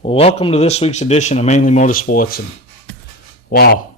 Well, welcome to this week's edition of Mainely Motorsports. And wow,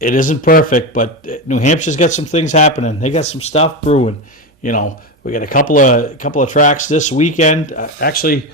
it isn't perfect, but New Hampshire's got some things happening. They got some stuff brewing. We got a couple of tracks this weekend. Actually,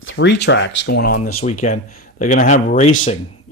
3 tracks going on this weekend. They're going to have racing.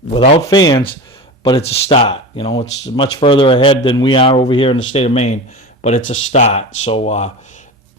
Without fans, but it's a start. It's much further ahead than we are over here in the state of Maine, but it's a start. So,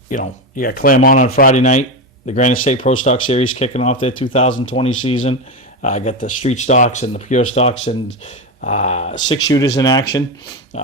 you got Claremont on Friday night. The Granite State Pro Stock Series kicking off their 2020 season. I got the street stocks and the pure stocks and 6-shooters in action.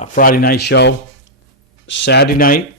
Friday night show. Saturday night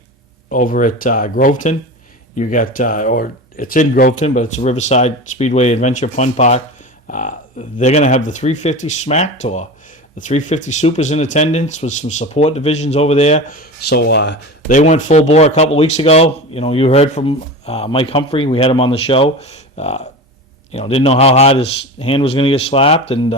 over at Groveton. You got, or it's in Groveton, but it's a Riverside Speedway Adventure Fun Park. They're going to have the 350 Smack Tour. The 350 Supers in attendance with some support divisions over there. So they went full bore a couple weeks ago. You heard from Mike Humphrey. We had him on the show. Didn't know how hard his hand was going to get slapped, and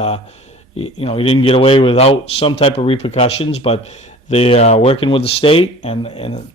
he didn't get away without some type of repercussions. But they are working with the state, and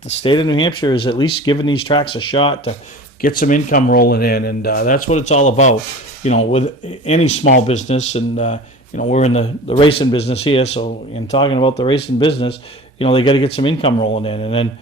the state of New Hampshire is at least giving these tracks a shot to get some income rolling in, and that's what it's all about. With any small business, and we're in the racing business here, so in talking about the racing business, they got to get some income rolling in. And then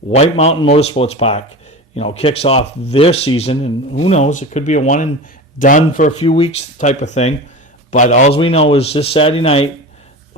White Mountain Motorsports Park, kicks off their season, and who knows, it could be a one and done for a few weeks type of thing. But all we know is this Saturday night,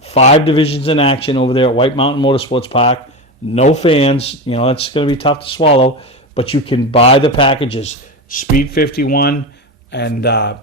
5 divisions in action over there at White Mountain Motorsports Park. No fans, that's going to be tough to swallow, but you can buy the packages. Speed 51 and the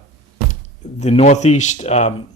Northeast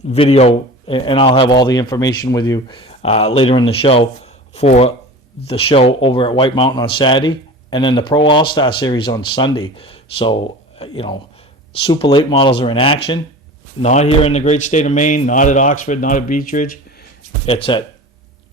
video, and I'll have all the information with you later in the show for the show over at White Mountain on Saturday, and then the Pro All-Star Series on Sunday. So, Super Late models are in action. Not here in the great state of Maine, not at Oxford, not at Beechridge. It's at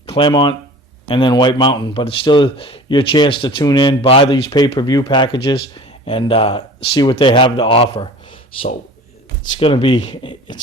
Claremont and then White Mountain. But it's still your chance to tune in, buy these pay-per-view packages, and see what they have to offer. So it's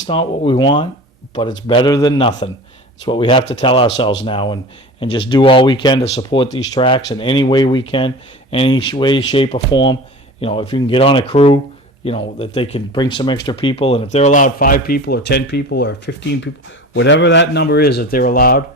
not what we want, but it's better than nothing. It's what we have to tell ourselves now, and just do all we can to support these tracks in any way we can, any way, shape, or form. If you can get on a crew, that they can bring some extra people, and if they're allowed 5 people or 10 people or 15 people, whatever that number is that they're allowed,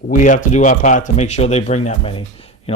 we have to do our part to make sure they bring that many.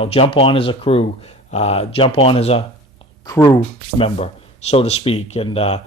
Jump on as a crew, jump on as a crew member, so to speak, and not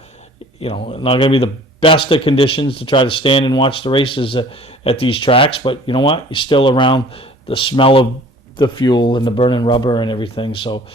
going to be the best of conditions to try to stand and watch the races at these tracks, but you know what? You're still around the smell of the fuel and the burning rubber and everything. So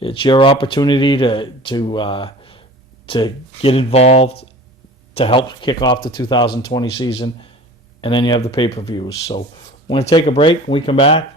it's your opportunity to get involved, to help kick off the 2020 season, and then you have the pay-per-views. So we're going to take a break. When we come back, I'm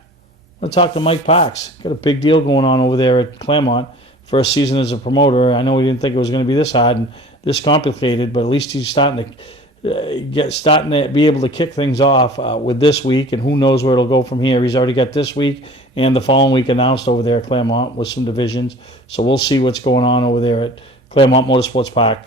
going to talk to Mike Parks. Got a big deal going on over there at Claremont. First season as a promoter. I know he didn't think it was going to be this hard and this complicated, but at least he's starting to be able to kick things off with this week, and who knows where it'll go from here. He's already got this week and the following week announced over there at Claremont with some divisions. So we'll see what's going on over there at Claremont Motorsports Park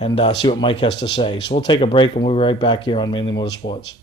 and see what Mike has to say. So we'll take a break, and we'll be right back here on Mainly Motorsports.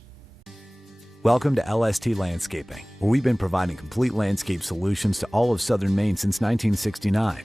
Welcome to LST Landscaping, where we've been providing complete landscape solutions to all of southern Maine since 1969.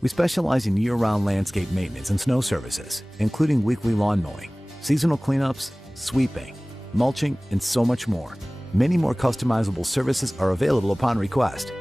We specialize in year-round landscape maintenance and snow services, including weekly lawn mowing, seasonal cleanups, sweeping, mulching, and so much more. Many more customizable services are available upon request.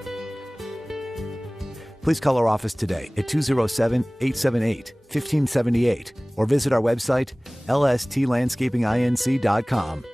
Please call our office today at 207-878-1578 or visit our website, lstlandscapinginc.com.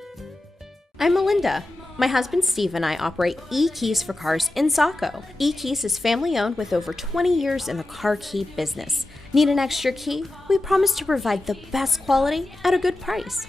I'm Melinda. My husband Steve and I operate E-Keys for Cars in Saco. E-Keys is family-owned with over 20 years in the car key business. Need an extra key? We promise to provide the best quality at a good price.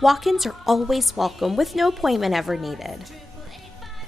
Walk-ins are always welcome with no appointment ever needed.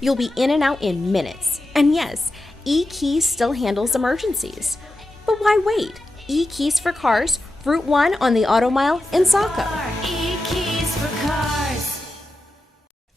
You'll be in and out in minutes. And yes, E-Keys still handles emergencies. But why wait? E-Keys for Cars, Route 1 on the Auto Mile in Saco. E-Keys for Cars.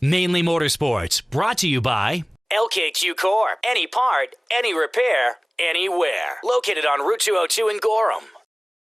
Mainly Motorsports, brought to you by LKQ Core. Any part, any repair, anywhere. Located on Route 202 in Gorham.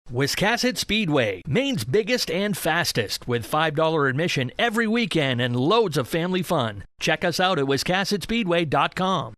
Wiscasset Speedway, Maine's biggest and fastest, with $5 admission every weekend and loads of family fun. Check us out at wiscassetspeedway.com.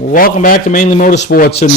Welcome back to Mainly Motorsports, and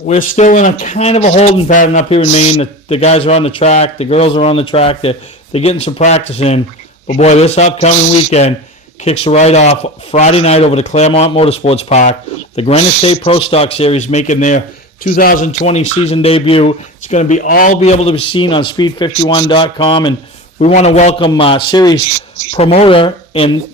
we're still in a kind of a holding pattern up here in Maine. The guys are on the track. The girls are on the track. They're getting some practice in. But, boy, this upcoming weekend kicks right off Friday night over to Claremont Motorsports Park. The Granite State Pro Stock Series making their 2020 season debut. It's going to be able to be seen on speed51.com. And we want to welcome series promoter and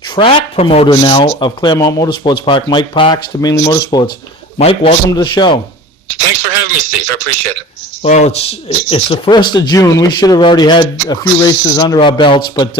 track promoter now of Claremont Motorsports Park, Mike Parks, to Mainely Motorsports. Mike, welcome to the show. Thanks for having me, Steve. I appreciate it. Well, it's the 1st of June. We should have already had a few races under our belts, but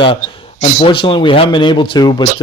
unfortunately we haven't been able to. But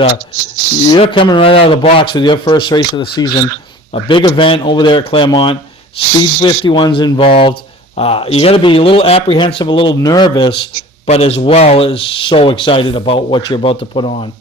you're coming right out of the box with your first race of the season. A big event over there at Claremont. Speed 51's involved. You got to be a little apprehensive, a little nervous, but as well as so excited about what you're about to put on.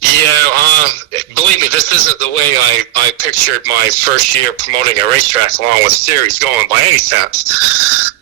Yeah, believe me, this isn't the way I pictured my first year promoting a racetrack along with series going by any sense.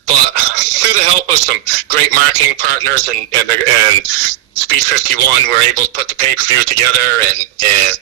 But through the help of some great marketing partners and Speed 51, we're able to put the pay-per-view together, and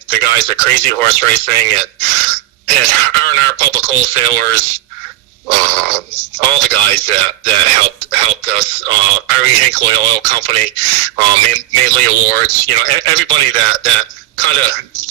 the guys at Crazy Horse Racing and R&R Public Wholesalers, all the guys that helped us, Irene Hinckley Oil Company, Mainely Awards, everybody that kind of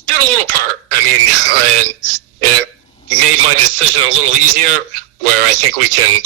did a little part. I mean, and it made my decision a little easier, where I think we can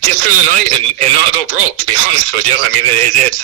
get through the night and not go broke, to be honest with you. I mean, it's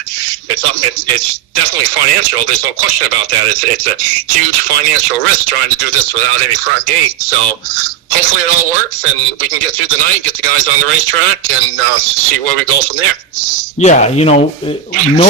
definitely financial. There's no question about that. It's a huge financial risk trying to do this without any front gate. So hopefully it all works and we can get through the night, get the guys on the racetrack, and see where we go from there. Yeah, no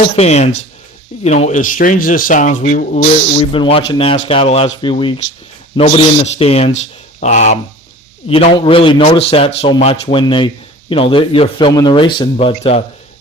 fans. As strange as it sounds, we've been watching NASCAR the last few weeks. Nobody in the stands. You don't really notice that so much when you're filming the racing, but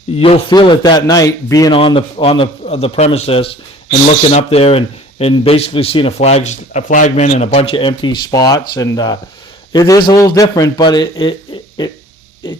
you'll feel it that night being on the premises and looking up there and basically seeing a flagman and a bunch of empty spots, and it is a little different, but it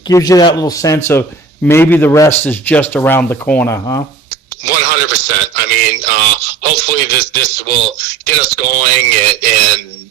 gives you that little sense of maybe the rest is just around the corner, huh? 100%. I mean, hopefully this will get us going and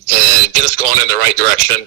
get us going in the right direction.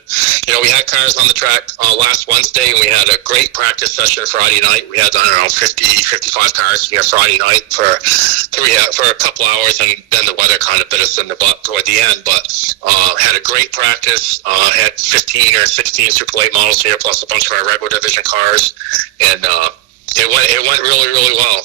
We had cars on the track last Wednesday, and we had a great practice session Friday night. We had, 50, 55 cars here Friday night for a couple hours, and then the weather kind of bit us in the butt toward the end. But had a great practice. Had 15 or 16 Super Late models here, plus a bunch of our regular division cars, and it went really, really well.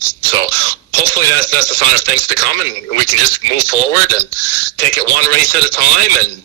So hopefully that's a sign of things to come, and we can just move forward and take it one race at a time. And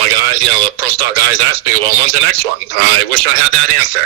my guy, the pro stock guys asked me, well, when's the next one? I wish I had that answer.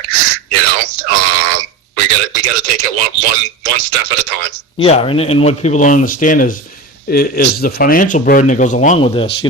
We got to take it one step at a time. Yeah, and what people don't understand is the financial burden that goes along with this.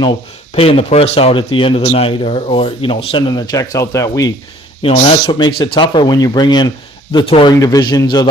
Paying the purse out at the end of the night, or sending the checks out that week. And that's what makes it tougher when you bring in the touring divisions or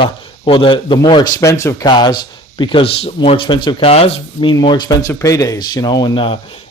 the more expensive cars, because more expensive cars mean more expensive paydays,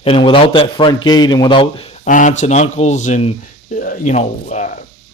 and without that front gate, and without aunts and uncles and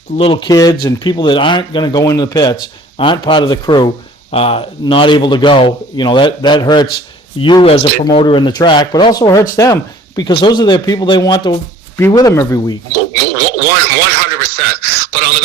little kids and people that aren't going to go into the pits, aren't part of the crew, not able to go, that hurts you as a promoter in the track, but also hurts them, because those are the people they want to be with them every week. 100%. But on the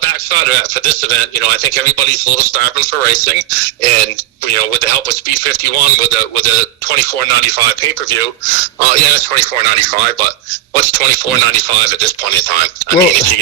backside of that, for this event, I think everybody's a little starving for racing, and with the help of Speed 51, with the $24.95 pay-per-view, it's $24.95, but what's $24.95 at this point in time? I mean, if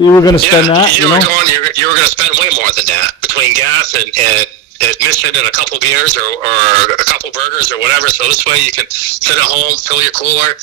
you were going to spend that. You were going to spend way more than that between gas and admission and a couple beers or a couple burgers or whatever. So this way you can sit at home, fill your cooler,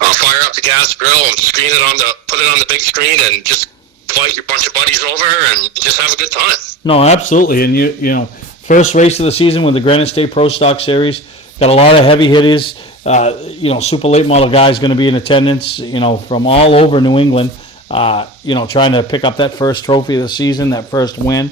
fire up the gas grill, and put it on the big screen, and just invite your bunch of buddies over and just have a good time. No, absolutely. And first race of the season with the Granite State Pro Stock Series, got a lot of heavy hitters. Super late model guys going to be in attendance. From all over New England. Trying to pick up that first trophy of the season, that first win.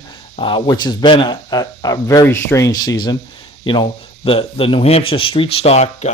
Which has been a very strange season. The New Hampshire Street Stock,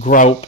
group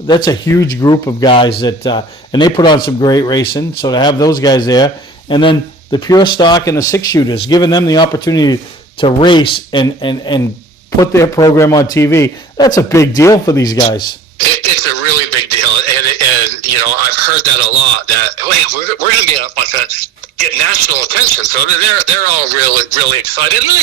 that's a huge group of guys that, and they put on some great racing. So to have those guys there, and then the Pure Stock and the 6-shooters, giving them the opportunity to race and put their program on TV, that's a big deal for these guys. It's a really big deal, and you know, I've heard that a lot. That we're going to be up like that. Get national attention, so they're all really excited, and they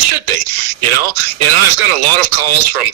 should be, you know. And I've got a lot of calls from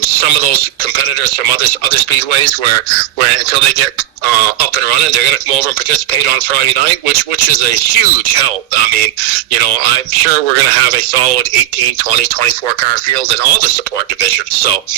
some of those competitors from other speedways where until they get up and running, they're going to come over and participate on Friday night, which is a huge help. I mean, you know, I'm sure we're going to have a solid 18, 20, 24 car field in all the support divisions, so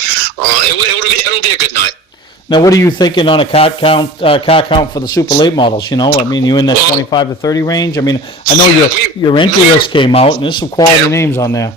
it'll be a good night. Now, what are you thinking on a car count for the super late models? You know, I mean, you in that 25 to 30 range? I mean, I know your entry list came out, and there's some quality names on there.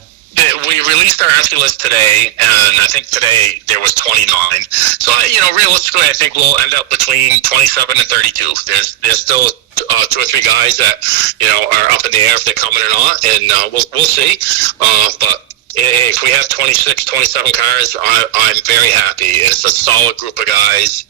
We released our entry list today, and I think today there was 29. So, you know, realistically, I think we'll end up between 27 and 32. There's still 2 or 3 guys that, you know, are up in the air if they're coming or not, and we'll see. But if we have 26, 27 cars, I'm very happy. It's a solid group of guys.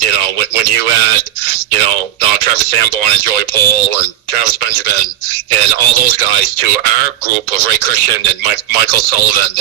You know, when you add, you know, Travis Sanborn and Joey Pohl and Travis Benjamin and all those guys to our group of Ray Christian and Michael Sullivan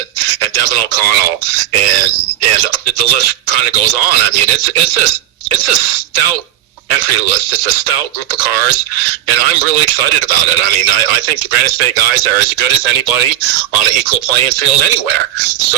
and Devin O'Connell, and the list kind of goes on. I mean, it's a stout entry list. It's a stout group of cars, and I'm really excited about it. I mean, I think the Granite State guys are as good as anybody on an equal playing field anywhere. So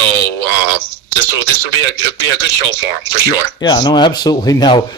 this will be a good show for them, for sure. Yeah, no, absolutely. Now,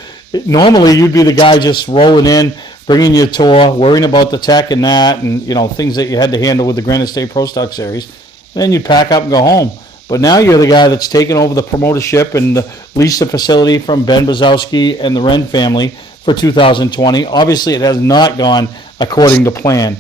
normally you'd be the guy just rolling in, bringing your tour, worrying about the tech and that, and, you know, things that you had to handle with the Granite State Pro Stock Series, and then you'd pack up and go home. But now you're the guy that's taken over the promotership and leased the facility from Ben Brzezowski and the Wren family for 2020. Obviously, it has not gone according to plan.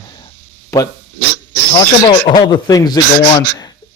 But talk about all the things that go on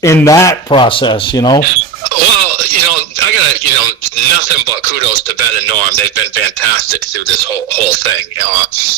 in that process, you know? Well, you know, I got, you know, nothing but kudos to Ben and Norm. They've been fantastic through this whole thing.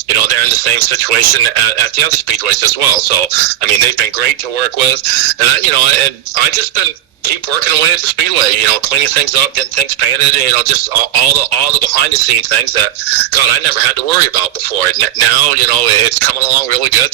You know, they're in the same situation at the other speedways as well. So, I mean, they've been great to work with. And, I just been keep working away at the speedway, you know, cleaning things up, getting things painted, you know, just all the behind the scene things that, God, I never had to worry about before. Now, you know, it's coming along really good.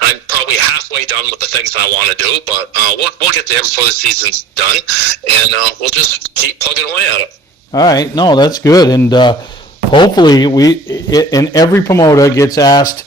I'm probably halfway done with the things I want to do, but we'll get there before the season's done, and we'll just keep plugging away at it. All right, no, that's good, and hopefully and every promoter gets asked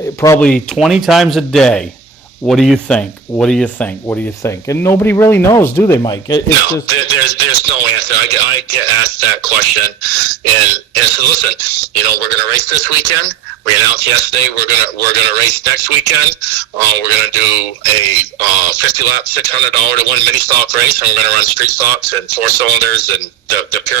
probably 20 times a day, what do you think? What do you think? What do you think? And nobody really knows, do they, Mike? There's no answer. I get asked that question, and so listen, you know, we're going to race this weekend. We announced yesterday we're gonna race next weekend. We're gonna do a 50-lap, $600 to win mini stock race, and we're gonna run street stocks and 4 cylinders and the pure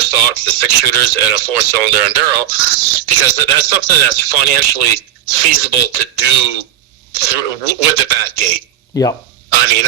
stocks, the 6 shooters, and a 4-cylinder enduro, because that's something that's financially feasible to do with the back gate. Yep. I mean,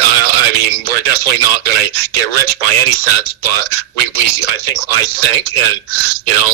we're definitely not going to get rich by any sense, but I think, and you know,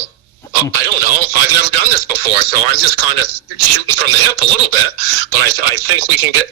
I don't know. I've never done this before, so I'm just kind of shooting from the hip a little bit. But I think we can get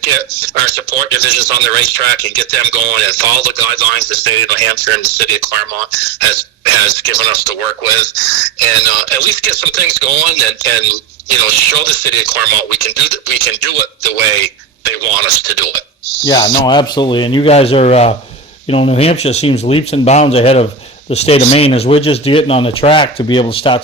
our support divisions on the racetrack and get them going and follow the guidelines the state of New Hampshire and the city of Claremont has given us to work with, and at least get some things going and you know, show the city of Claremont we can do it the way they want us to do it. Yeah, no, absolutely. And you guys are, you know, New Hampshire seems leaps and bounds ahead of the state of Maine as we're just getting on the track to be able to start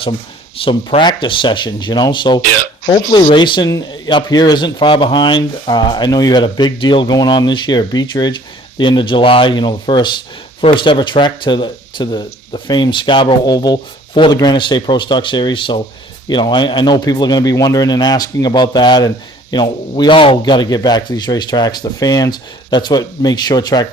some practice sessions, you know. So yeah. Hopefully racing up here isn't far behind. I know you had a big deal going on this year at Beech Ridge, the end of July, you know, the first ever trek to the famed Scarborough Oval for the Granite State Pro Stock Series. So, you know, I know people are going to be wondering and asking about that, and you know, we all got to get back to these racetracks. The fans, that's what makes short track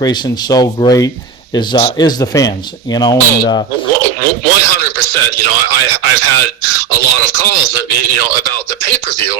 racing so great, is the fans, you know. And 100%. You know, I've had a lot of calls, you know, about the pay-per-view,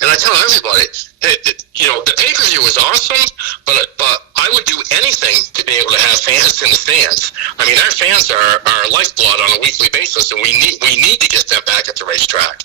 and I tell everybody, hey, you know, the pay-per-view is awesome, but I would do anything to be able to have fans in the stands. I mean, our fans are our lifeblood on a weekly basis, and we need to get them back at the racetrack.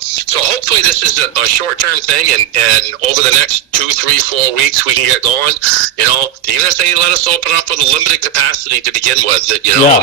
So hopefully this is a short-term thing, and over the next 2, 3, 4 weeks we can get going. You know, even if they let us open up with a limited capacity to begin with, you know,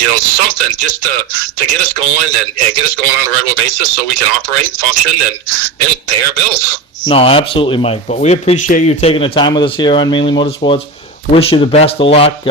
you know, something just to get us going and get us going on a regular basis so we can operate, function, and pay our bills. No, absolutely, Mike. But we appreciate you taking the time with us here on Mainely Motorsports. Wish you the best of luck.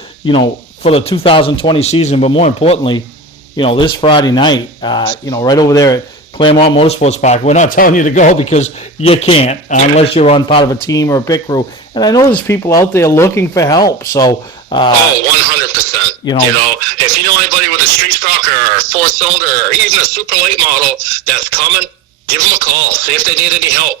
You know, for the 2020 season, but more importantly, this Friday night, right over there at Claremont Motorsports Park. We're not telling you to go because you can't unless you're on part of a team or a pit crew. And I know there's people out there looking for help. So, 100%. If you know anybody with a street stock or a four-cylinder or even a super late model that's coming, give them a call. See if they need any help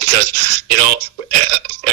because,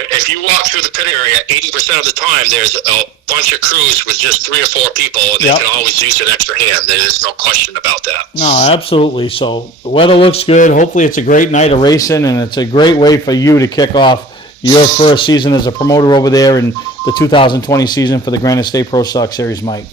if you walk through the pit area, 80% of the time there's a bunch of crews with just 3 or 4 people, and they can always use an extra hand. There's no question about that. No, absolutely. So the weather looks good. Hopefully it's a great night of racing, and it's a great way for you to kick off your first season as a promoter over there in the 2020 season for the Granite State Pro Stock Series, Mike.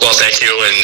Well, thank you, and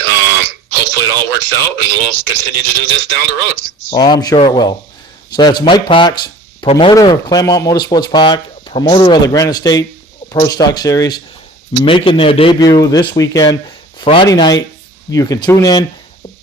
hopefully it all works out, and we'll continue to do this down the road. Oh, I'm sure it will. So that's Mike Parks, promoter of Claremont Motorsports Park, promoter of the Granite State Pro Stock Series, making their debut this weekend, Friday night. You can tune in,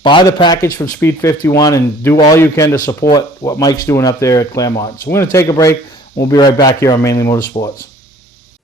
buy the package from Speed 51, and do all you can to support what Mike's doing up there at Claremont. So we're going to take a break. We'll be right back here on Mainly Motorsports.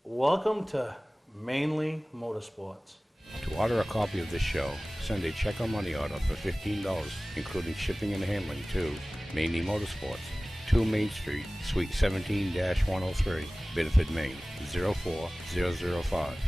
Welcome to Mainly Motorsports. To order a copy of this show, send a check or money order for $15, including shipping and handling, to Mainely Motorsports, 2 Main Street, Suite 17-103, Biddeford, Maine, 04005.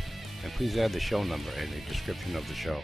And please add the show number in the description of the show.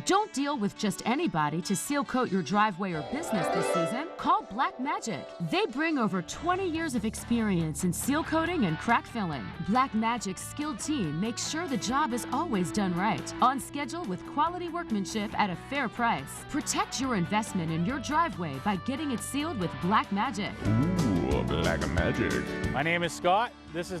Don't deal with just anybody to seal coat your driveway or business this season. Call Black Magic. They bring over 20 years of experience in seal coating and crack filling. Black Magic's skilled team makes sure the job is always done right, on schedule with quality workmanship at a fair price. Protect your investment in your driveway by getting it sealed with Black Magic. Ooh, Black Magic. My name is Scott. This is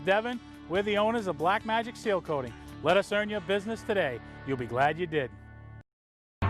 Devin. We're the owners of Black Magic Seal Coating. Let us earn your business today. You'll be glad you did.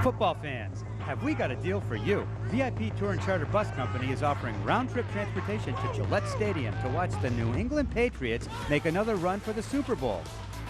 Football fans, have we got a deal for you? VIP Tour and Charter Bus Company is offering round-trip transportation to Gillette Stadium to watch the New England Patriots make another run for the Super Bowl.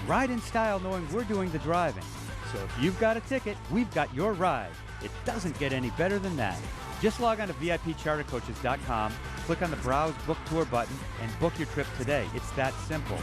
Ride in style knowing we're doing the driving. So if you've got a ticket, we've got your ride. It doesn't get any better than that. Just log on to VIPChartercoaches.com, click on the Browse Book Tour button, and book your trip today. It's that simple.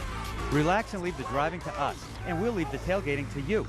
Relax and leave the driving to us, and we'll leave the tailgating to you.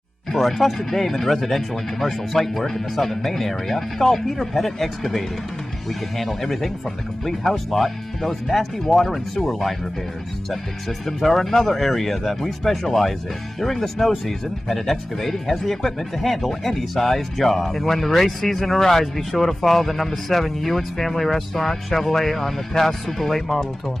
For a trusted name in residential and commercial site work in the southern Maine area, call Peter Pettit Excavating. We can handle everything from the complete house lot to those nasty water and sewer line repairs. Septic systems are another area that we specialize in. During the snow season, Pettit Excavating has the equipment to handle any size job. And when the race season arrives, be sure to follow the number 7 Hewitt's Family Restaurant Chevrolet on the past Super Late Model Tour.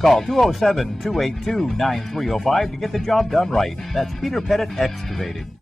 Call 207-282-9305 to get the job done right. That's Peter Pettit Excavating.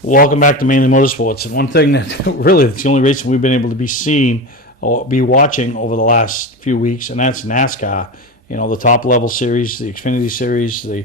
Welcome back to Mainly Motorsports. And one thing that really it's the only racing we've been able to be seeing or be watching over the last few weeks, and that's NASCAR. The top level series, the Xfinity series, the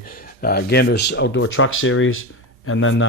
Gander's Outdoor Truck Series, and then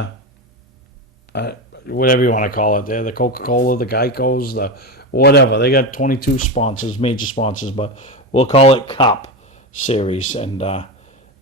whatever you want to call it. They're the Coca-Cola, the Geicos, the whatever. They got 22 sponsors, major sponsors, but we'll call it Cup Series. And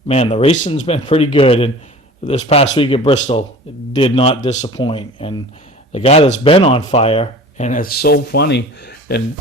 man, the racing's been pretty good. And this past week at Bristol did not disappoint. And the guy that's been on fire, and it's so funny, and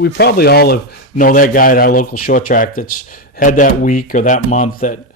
we probably all know that guy at our local short track that's had that week or that month that,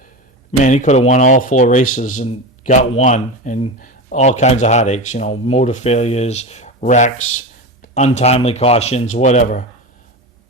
man, he could have won all 4 races and got one, and all kinds of heartaches, motor failures, wrecks, untimely cautions, whatever.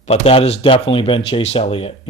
But that has definitely been Chase Elliott.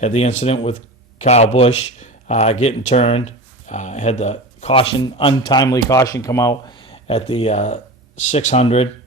Had the incident with Kyle Busch getting turned. Had the untimely caution come out at the 600.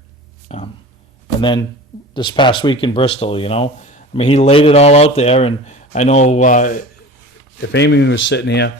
And then this past week in Bristol, he laid it all out there. And I know if Amy was sitting here,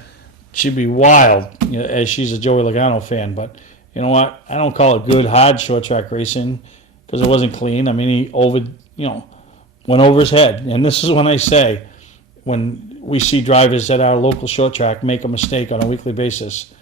she'd be wild, as she's a Joey Logano fan. But you know what? I don't call it good, hard short track racing because it wasn't clean. I mean, he went over his head. And this is when I say, when we see drivers at our local short track make a mistake on a weekly basis,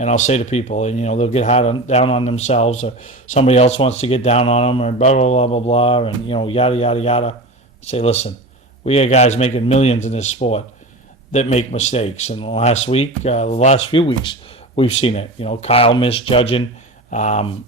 and I'll say to people, and they'll get down on themselves, or somebody else wants to get down on them, or blah blah blah blah blah, and yada yada yada. Say, listen, we got guys making millions in this sport that make mistakes, and the last few weeks, we've seen it. Kyle misjudging, the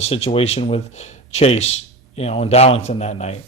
situation with Chase, in Darlington that night.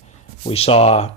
We saw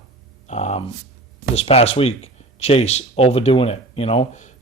this past week Chase overdoing it.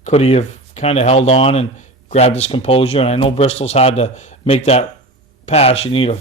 Could he have kind of held on and grabbed his composure? And I know Bristol's hard to make that pass. You need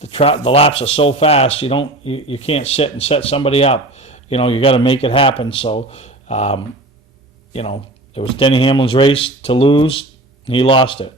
the laps are so fast. You can't sit and set somebody up. You got to make it happen. So, it was Denny Hamlin's race to lose, and he lost it.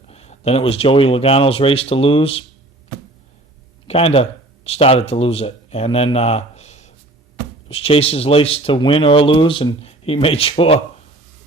Then it was Joey Logano's race to lose, kind of started to lose it. And then it was Chase's race to win or lose, and he made sure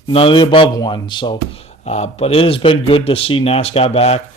none of the above won. So, but it has been good to see NASCAR back.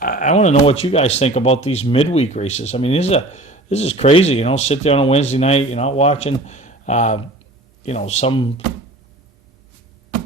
I want to know what you guys think about these midweek races. I mean, this is crazy. Sit there on a Wednesday night, you're not watching, some,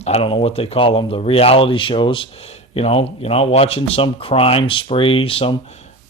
I don't know what they call them, the reality shows. You're not watching some crime spree, some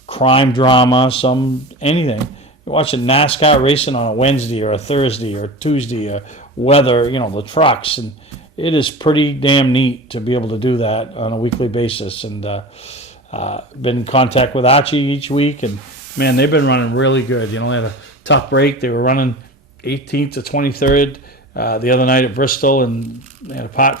crime drama, some anything. You're watching NASCAR racing on a Wednesday or a Thursday or Tuesday or weather, the trucks. And it is pretty damn neat to be able to do that on a weekly basis. And been in contact with Archie each week. And, man, they've been running really good. They had a tough break. They were running 18th to 23rd the other night at Bristol, and they had a part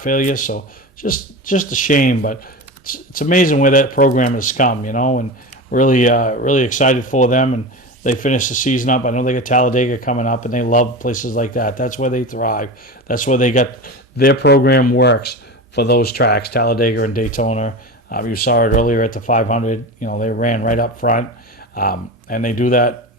failure. So just a shame. But it's amazing where that program has come, and really excited for them. And they finished the season up. I know they got Talladega coming up, and they love places like that. That's where they thrive. That's where their program works for those tracks, Talladega and Daytona. You saw it earlier at the 500. They ran right up front, and they do that,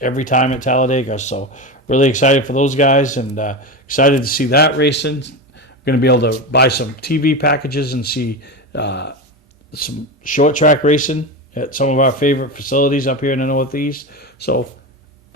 every time at Talladega. So really excited for those guys, and excited to see that racing. Going to be able to buy some TV packages and see some short track racing at some of our favorite facilities up here in the Northeast. So,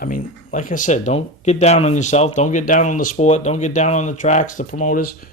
I mean, like I said, don't get down on yourself. Don't get down on the sport. Don't get down on the tracks, the promoters.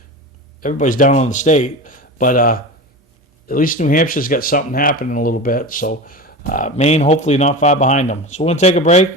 Everybody's down on the state. But at least New Hampshire's got something happening a little bit. So Maine, hopefully not far behind them. So we're going to take a break.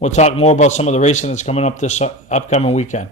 We'll talk more about some of the racing that's coming up this upcoming weekend.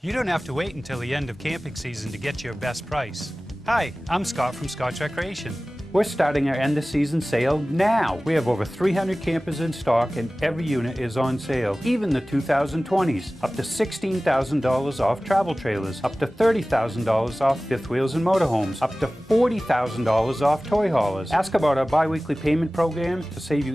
You don't have to wait until the end of camping season to get your best price. Hi, I'm Scott from Scotch Recreation. We're starting our end of season sale now. We have over 300 campers in stock and every unit is on sale, even the 2020s. Up to $16,000 off travel trailers, up to $30,000 off fifth wheels and motorhomes, up to $40,000 off toy haulers. Ask about our bi-weekly payment program to save you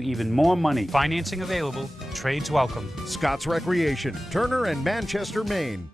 even more money. Financing available, trades welcome. Scott's Recreation, Turner and Manchester, Maine.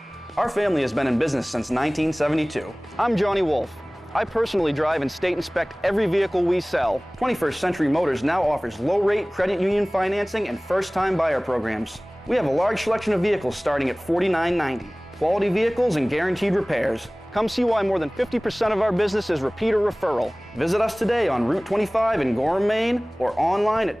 Our family has been in business since 1972. I'm Johnny Wolf. I personally drive and state inspect every vehicle we sell. 21st Century Motors now offers low-rate credit union financing and first-time buyer programs. We have a large selection of vehicles starting at $49.90. Quality vehicles and guaranteed repairs. Come see why more than 50% of our business is repeat or referral. Visit us today on Route 25 in Gorham, Maine, or online at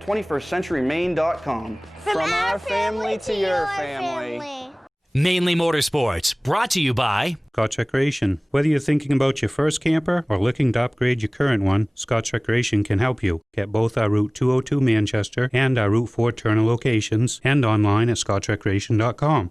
21stcenturymaine.com. From our family to your family. Mainely Motorsports, brought to you by Scotch Recreation. Whether you're thinking about your first camper or looking to upgrade your current one, Scotch Recreation can help you. Get both our Route 202 Manchester and our Route 4 Turner locations, and online at scotchrecreation.com.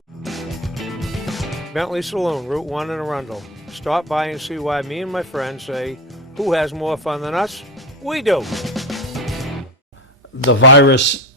Bentley Saloon, Route 1 in Arundel. Stop by and see why me and my friends say, who has more fun than us? We do. The virus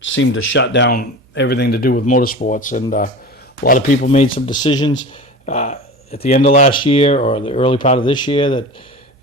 seemed to shut down everything to do with motorsports, and a lot of people made some decisions at the end of last year or the early part of this year that,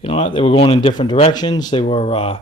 they were going in different directions. They were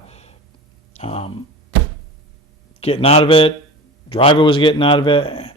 getting out of it. Driver was getting out of it.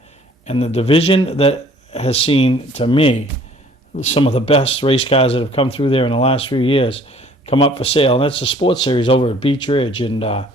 And the division that has seen, to me, some of the best race cars that have come through there in the last few years come up for sale. And that's the Sports Series over at Beach Ridge. And I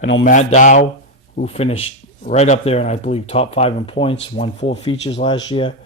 know Matt Dow, who finished right up there, and I believe top 5 in points, won 4 features last year,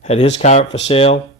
had his car up for sale.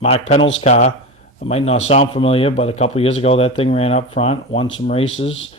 Mark Pennell's car, it might not sound familiar, but a couple years ago that thing ran up front, won some races,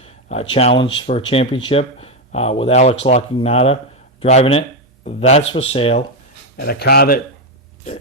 challenged for a championship with Alex Locking-Nada driving it. That's for sale. And a car that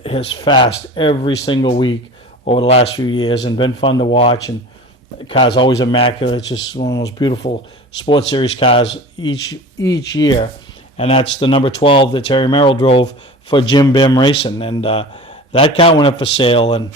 has fast every single week over the last few years and been fun to watch, and the car's always immaculate. It's just one of those beautiful Sports Series cars each year, and that's the number 12 that Terry Merrill drove for Jim Bim Racing. And that car went up for sale, and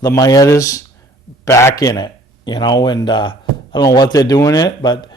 the Maetta's back in it, and I don't know what they're doing it, but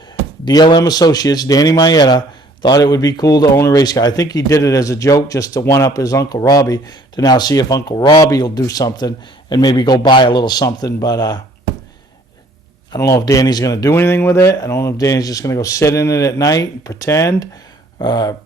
DLM Associates, Danny Maeda, thought it would be cool to own a race car. I think he did it as a joke just to one-up his Uncle Robbie, to now see if Uncle Robbie will do something and maybe go buy a little something. But I don't know if Danny's going to do anything with it. I don't know if Danny's just going to go sit in it at night and pretend, or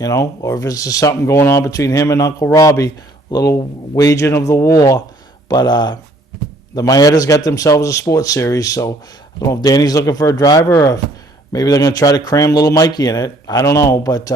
if it's just something going on between him and Uncle Robbie, a little waging of the war. But the Maedas got themselves a sports series, so I don't know if Danny's looking for a driver or if maybe they're going to try to cram little Mikey in it. I don't know, but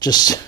just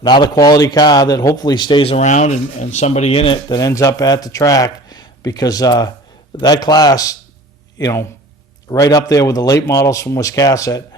another quality car that hopefully stays around and somebody in it that ends up at the track, because that class, right up there with the late models from Wiscasset,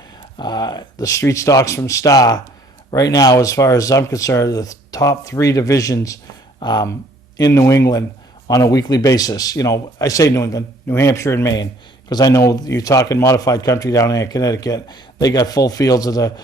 the street stocks from Star, right now, as far as I'm concerned, the top 3 divisions in New England on a weekly basis. I say New England, New Hampshire and Maine, because I know you're talking modified country down there in Connecticut. They got full fields of the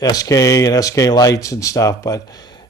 SK and SK Lights and stuff. But,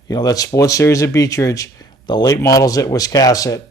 that sports series at Beechridge, the late models at Wiscasset,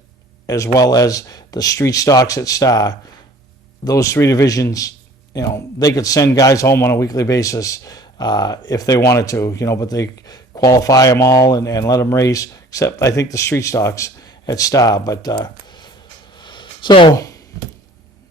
as well as the street stocks at Star, those 3 divisions, they could send guys home on a weekly basis if they wanted to, but they qualify them all and let them race, except I think the street stocks at Star. But so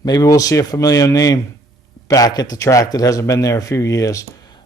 maybe we'll see a familiar name back at the track that hasn't been there a few years.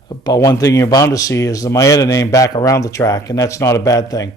But one thing you're bound to see is the Maeda name back around the track, and that's not a bad thing.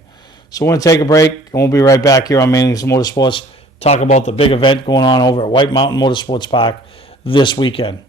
So we're going to take a break, and we'll be right back here on Mainly Motorsports, talk about the big event going on over at White Mountain Motorsports Park this weekend.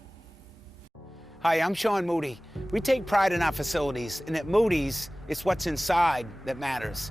Hi, I'm Sean Moody. We take pride in our facilities, and at Moody's, it's what's inside that matters.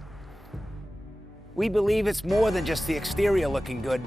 We believe it's more than just the exterior looking good,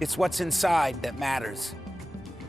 it's what's inside that matters.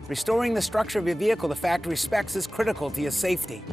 Restoring the structure of your vehicle to factory specs is critical to your safety.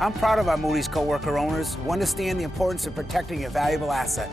I'm proud of our Moody's coworker owners who understand the importance of protecting your valuable asset.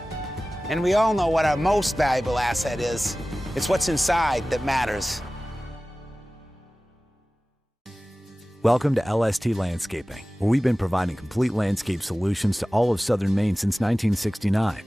And we all know what our most valuable asset is. It's what's inside that matters. Welcome to LST Landscaping, where we've been providing complete landscape solutions to all of southern Maine since 1969.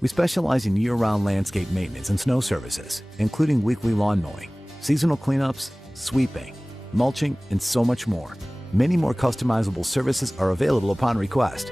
We specialize in year-round landscape maintenance and snow services, including weekly lawn mowing, seasonal cleanups, sweeping, mulching, and so much more. Many more customizable services are available upon request.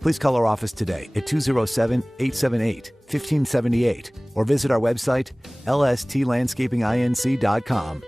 Please call our office today at 207-878-1578 or visit our website, lstlandscapinginc.com.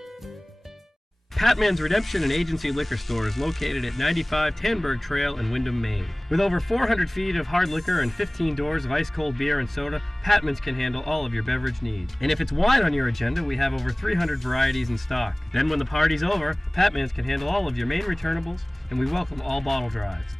Patman's Redemption and Agency Liquor Store is located at 95 Tanberg Trail in Windham, Maine. With over 400 feet of hard liquor and 15 doors of ice-cold beer and soda, Patman's can handle all of your beverage needs. And if it's wine on your agenda, we have over 300 varieties in stock. Then when the party's over, Patman's can handle all of your main returnables, and we welcome all bottle drives.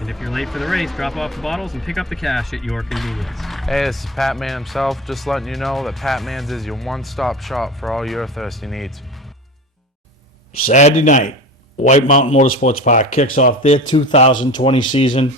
And if you're late for the race, drop off the bottles and pick up the cash at your convenience. Hey, this is Pat Man himself, just letting you know that Pat Man's is your one-stop shop for all your thirsty needs. Saturday night, White Mountain Motorsports Park kicks off their 2020 season.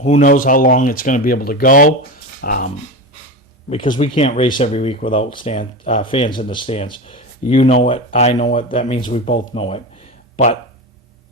Who knows how long it's going to be able to go, because we can't race every week without fans in the stands. You know it, I know it, that means we both know it. But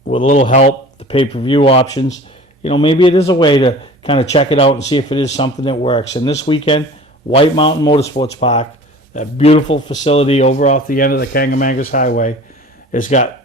with a little help, the pay-per-view options, maybe it is a way to kind of check it out and see if it is something that works. And this weekend, White Mountain Motorsports Park, that beautiful facility over off the end of the Kangamangas Highway, has got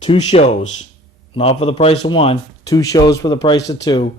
2 shows, not for the price of 1, 2 shows for the price of 2,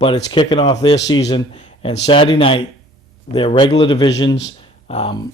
but it's kicking off their season. And Saturday night, their regular divisions, and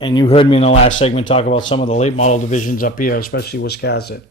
you heard me in the last segment talk about some of the late model divisions up here, especially Wiscasset.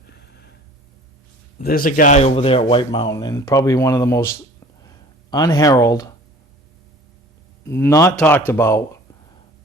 There's a guy over there at White Mountain, and probably one of the most unheralded, not talked about,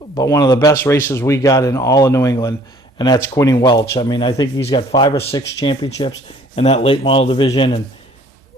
but one of the best races we got in all of New England, and that's Quinny Welch. I mean, I think he's got 5 or 6 championships in that late model division. And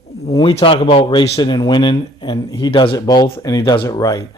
when we talk about racing and winning, and he does it both, and he does it right.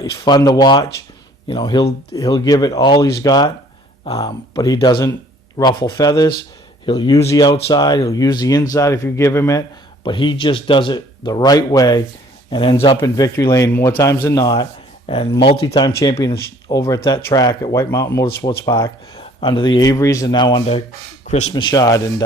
He's fun to watch. He'll give it all he's got, but he doesn't ruffle feathers. He'll use the outside. He'll use the inside if you give him it. But he just does it the right way and ends up in victory lane more times than not. And multi-time champion over at that track at White Mountain Motorsports Park, under the Averys and now under Chris Michaud. And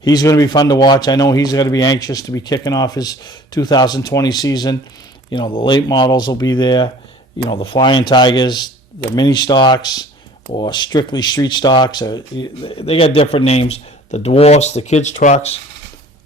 he's going to be fun to watch. I know he's going to be anxious to be kicking off his 2020 season. The late models will be there. the Flying Tigers, the mini stocks, or strictly street stocks. They got different names. The dwarfs, the kids' trucks,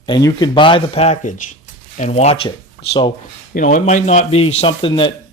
and you can buy the package and watch it. So, it might not be something that,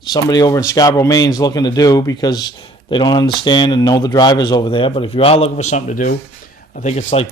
somebody over in Scarborough, Maine is looking to do because they don't understand and know the drivers over there. But if you are looking for something to do, I think it's like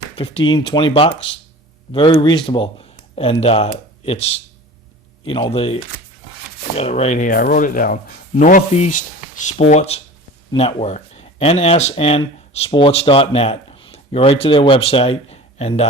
$15-20. Very reasonable. And it's, I got it right here. I wrote it down. Northeast Sports Network. nsnsports.net. Go right to their website and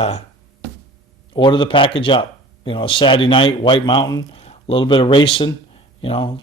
order the package up. Saturday night, White Mountain, a little bit of racing,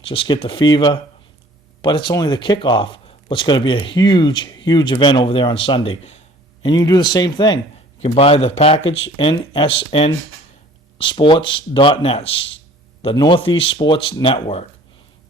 just get the fever. But it's only the kickoff. What's going to be a huge, huge event over there on Sunday. And you can do the same thing. You can buy the package, nsnsports.net, the Northeast Sports Network.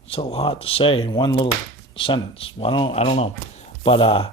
It's a lot to say in one little sentence. I don't know. But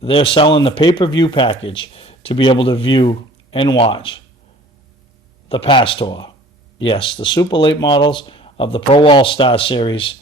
they're selling the pay-per-view package to be able to view and watch the Pastor. Yes, the super late models of the Pro All-Star Series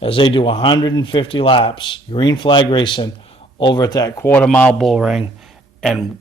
as they do 150 laps, green flag racing, over at that quarter-mile bull ring. And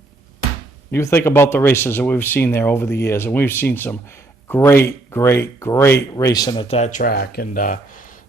you think about the races that we've seen there over the years, and we've seen some great, great, great racing at that track. And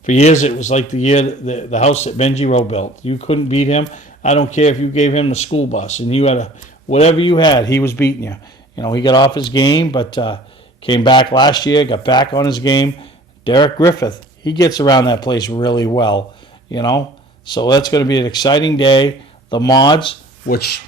for years, it was like the house that Benji Rowe built. You couldn't beat him. I don't care if you gave him the school bus, and you had whatever you had, he was beating you. He got off his game, but came back last year, got back on his game. Derek Griffith, he gets around that place really well, So that's going to be an exciting day. The mods, which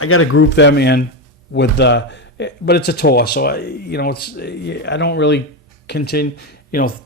I got to group them in with, but it's a tour, so I don't really continue,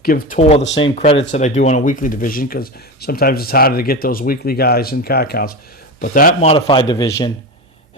give tour the same credits that I do on a weekly division because sometimes it's harder to get those weekly guys in car counts. But that modified division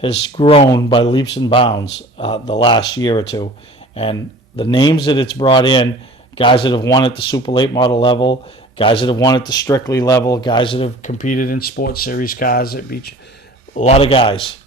has grown by leaps and bounds the last year or two, and the names that it's brought in. Guys that have won at the Super Late Model level, guys that have won at the Strictly level, guys that have competed in Sports Series cars at Beach. A lot of guys.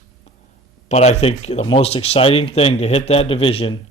But I think the most exciting thing to hit that division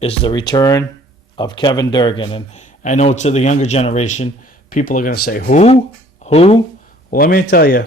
is the return of Kevin Durgan. And I know to the younger generation, people are going to say, who? Well, let me tell you,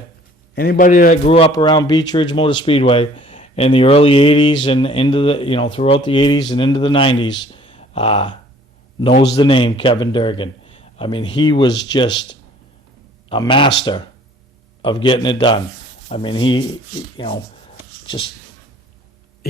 anybody that grew up around Beach Ridge Motor Speedway in the early 80s and into the, throughout the 80s and into the 90s, knows the name Kevin Durgan. I mean, he was just a master of getting it done. I mean, he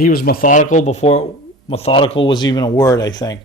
was methodical before methodical was even a word, I think.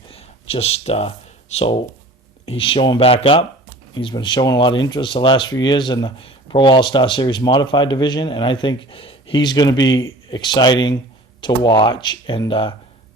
So he's showing back up. He's been showing a lot of interest the last few years in the Pro All-Star Series Modified division, and I think he's going to be exciting to watch and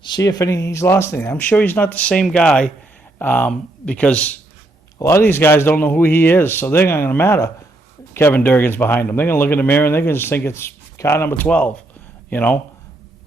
see if he's lost anything. I'm sure he's not the same guy because a lot of these guys don't know who he is, so they're not going to matter. Kevin Durgan's behind him. They're going to look in the mirror and they're going to just think it's car number 12,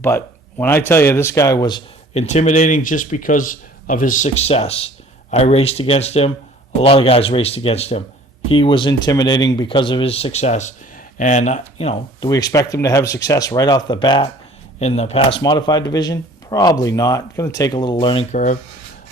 But when I tell you this guy was intimidating just because of his success, I raced against him. A lot of guys raced against him. He was intimidating because of his success. And, do we expect him to have success right off the bat in the past modified division? Probably not. It's going to take a little learning curve.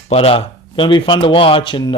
But going to be fun to watch and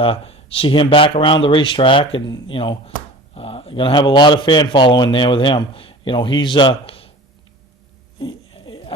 see him back around the racetrack. And, going to have a lot of fan following there with him. He's I'm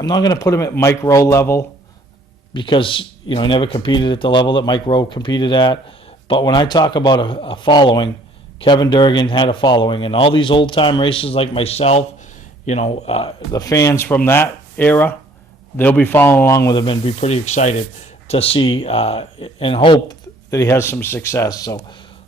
not going to put him at Mike Rowe level because, he never competed at the level that Mike Rowe competed at. But when I talk about a following, Kevin Durgan had a following. And all these old-time racers like myself, the fans from that era, they'll be following along with him and be pretty excited to see and hope that he has some success. So,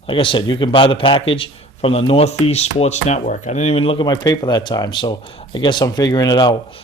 like I said, you can buy the package from the Northeast Sports Network. I didn't even look at my paper that time, so I guess I'm figuring it out.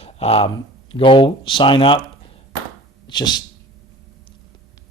Go sign up. Just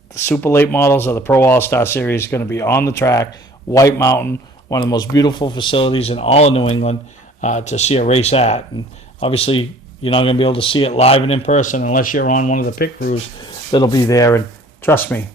the super late models of the Pro All-Star Series is going to be on the track, White Mountain, one of the most beautiful facilities in all of New England to see a race at. And obviously, you're not going to be able to see it live and in person unless you're on one of the pit crews that'll be there. And trust me,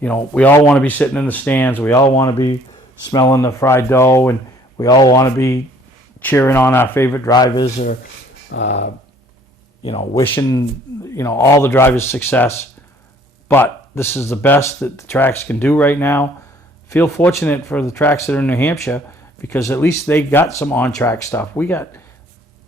we all want to be sitting in the stands. We all want to be smelling the fried dough, and we all want to be cheering on our favorite drivers or, wishing, all the drivers success. But this is the best that the tracks can do right now. Feel fortunate for the tracks that are in New Hampshire because at least they got some on-track stuff. We got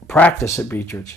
practice at Beechridge.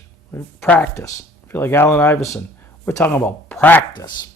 Practice. I feel like Allen Iverson. We're talking about practice.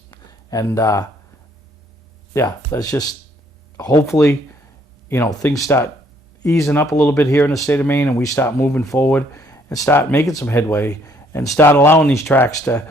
And, that's just hopefully, things start easing up a little bit here in the state of Maine and we start moving forward and start making some headway and start allowing these tracks to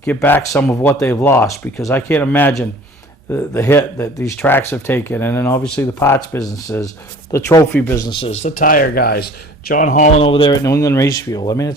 get back some of what they've lost, because I can't imagine the hit that these tracks have taken. And then obviously the parts businesses, the trophy businesses, the tire guys, John Holland over there at New England Race Fuel. I mean,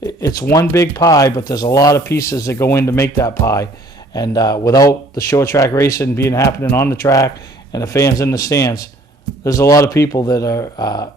it's one big pie, but there's a lot of pieces that go in to make that pie. And without the short track racing happening on the track and the fans in the stands, there's a lot of people that are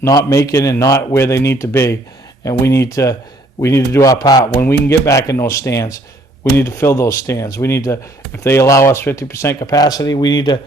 not making and not where they need to be. And we need to do our part. When we can get back in those stands, we need to fill those stands. We need to, if they allow us 50% capacity, we need to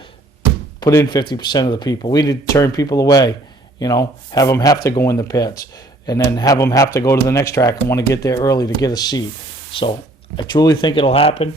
put in 50% of the people. We need to turn people away, have them have to go in the pits, and then have them have to go to the next track and want to get there early to get a seat. So I truly think it'll happen.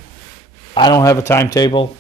I don't have a timetable.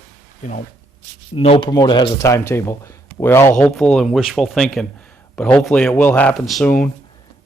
No promoter has a timetable. We're all hopeful and wishful thinking, but hopefully it will happen soon.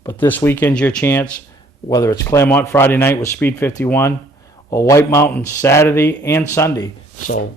But this weekend's your chance, whether it's Claremont Friday night with Speed 51 or White Mountain Saturday and Sunday. So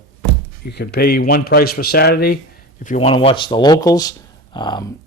you can pay one price for Saturday if you want to watch the locals,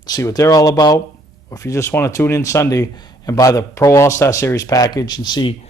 see what they're all about, or if you just want to tune in Sunday and buy the Pro All-Star Series package and see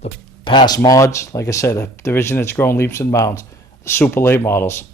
the past mods. Like I said, a division that's grown leaps and bounds. The Super Late models.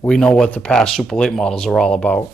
We know what the past Super Late models are all about.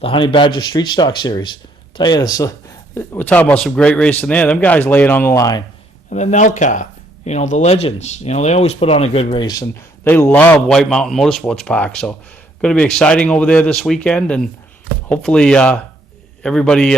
The Honey Badger Street Stock Series. Tell you this, we're talking about some great racing there. Them guys lay it on the line. And the Nelcar, the legends. They always put on a good race, and they love White Mountain Motorsports Park. So going to be exciting over there this weekend, and hopefully everybody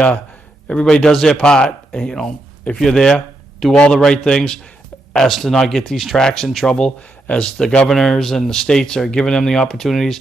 does their part. And, if you're there, do all the right things as to not get these tracks in trouble, as the governors and the states are giving them the opportunities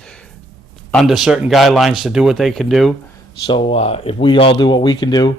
under certain guidelines to do what they can do. So if we all do what we can do,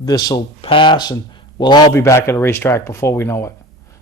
this will pass and we'll all be back at a racetrack before we know it.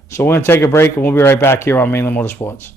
So we're going to take a break and we'll be right back here on Mainly Motorsports.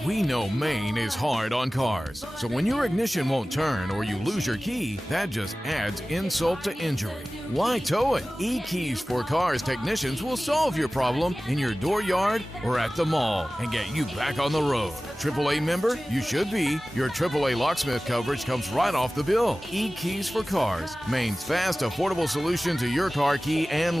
We know Maine is hard on cars, so when your ignition won't turn or you lose your key, that just adds insult to injury. Why tow it? E-Keys for Cars technicians will solve your problem in your dooryard or at the mall and get you back on the road. AAA member? You should be. Your AAA locksmith coverage comes right off the bill. E-Keys for Cars, Maine's fast, affordable solution to your car key and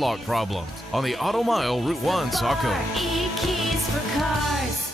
lock problems. On the Auto Mile, Route 1, Saco. E-Keys for Cars.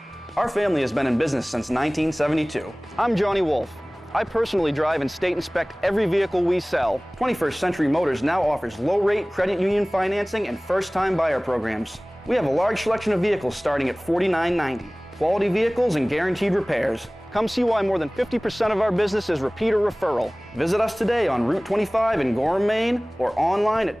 Our family has been in business since 1972. I'm Johnny Wolf. I personally drive and state inspect every vehicle we sell. 21st Century Motors now offers low-rate credit union financing and first-time buyer programs. We have a large selection of vehicles starting at $49.90. Quality vehicles and guaranteed repairs. Come see why more than 50% of our business is repeat or referral. Visit us today on Route 25 in Gorham, Maine, or online at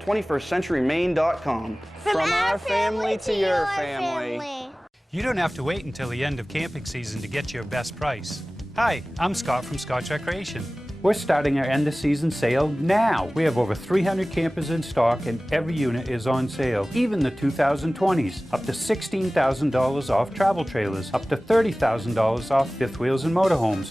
21stcenturymaine.com. From our family to your family. You don't have to wait until the end of camping season to get your best price. Hi, I'm Scott from Scott's Recreation. We're starting our end of season sale now. We have over 300 campers in stock and every unit is on sale. Even the 2020s. Up to $16,000 off travel trailers. Up to $30,000 off fifth wheels and motorhomes.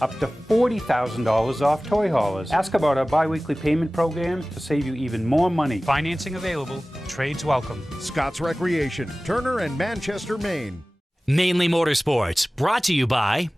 Up to $40,000 off toy haulers. Ask about our bi-weekly payment program to save you even more money. Financing available. Trades welcome. Scott's Recreation, Turner and Manchester, Maine. Mainly Motorsports, brought to you by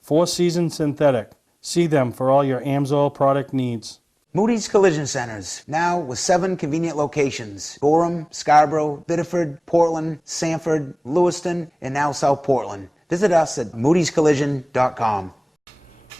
Four Seasons Synthetic. See them for all your AMSOIL product needs. Moody's Collision Centers, now with 7 convenient locations. Gorham, Scarborough, Biddeford, Portland, Sanford, Lewiston, and now South Portland. Visit us at moodyscollision.com.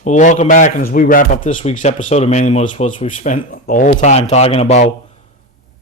Well, welcome back, and as we wrap up this week's episode of Mainly Motorsports, we've spent the whole time talking about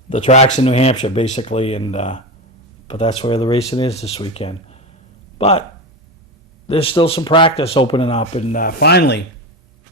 the tracks in New Hampshire, basically, and but that's where the racing is this weekend. But there's still some practice opening up, and finally,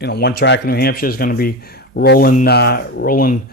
one track in New Hampshire is going to be rolling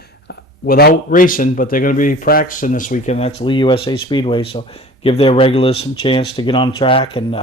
without racing, but they're going to be practicing this weekend. That's Lee USA Speedway, so give their regulars some chance to get on track and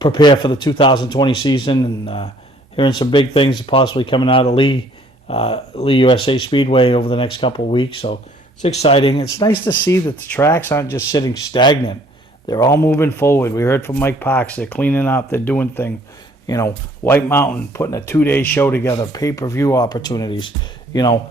prepare for the 2020 season. And hearing some big things possibly coming out of Lee USA Speedway over the next couple of weeks, so It's exciting. It's nice to see that the tracks aren't just sitting stagnant. They're all moving forward. We heard from Mike Parks. They're cleaning up. They're doing things. You know, White Mountain putting a 2-day show together, pay-per-view opportunities. You know,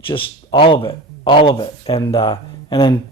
just all of it. And then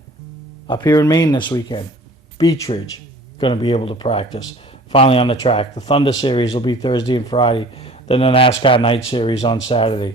up here in Maine this weekend, Beach Ridge going to be able to practice. Finally on the track. The Thunder Series will be Thursday and Friday. Then the NASCAR Night Series on Saturday.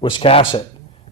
Wiscasset,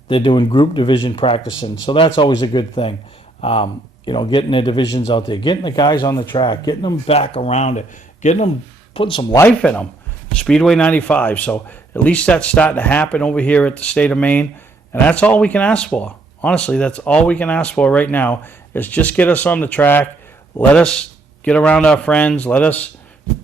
they're doing group division practicing, so that's always a good thing. You know, getting the divisions out there, getting the guys on the track, getting them back around it, getting them, putting some life in them. Speedway 95, so at least that's starting to happen over here at the state of Maine, and that's all we can ask for. Honestly, that's all we can ask for right now is just get us on the track, let us get around our friends, let us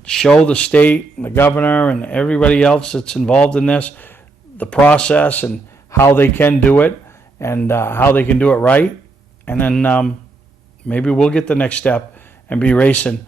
show the state and the governor and everybody else that's involved in this the process and how they can do it and how they can do it right. And then maybe we'll get the next step and be racing.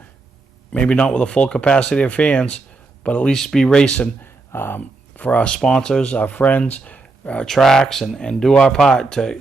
Maybe not with a full capacity of fans, but at least be racing for our sponsors, our friends, our tracks, and do our part to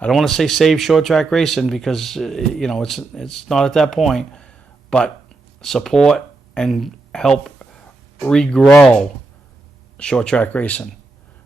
I don't want to say save short track racing because you know it's not at that point, but support and help regrow short track racing.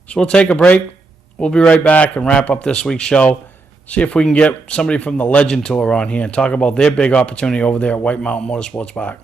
So we'll take a break. We'll be right back and wrap up this week's show. See if we can get somebody from the Legend Tour on here and talk about their big opportunity over there at White Mountain Motorsports Park.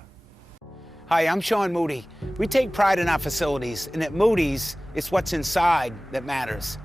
Hi, I'm Sean Moody. We take pride in our facilities, and at Moody's, it's what's inside that matters.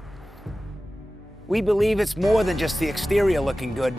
We believe it's more than just the exterior looking good,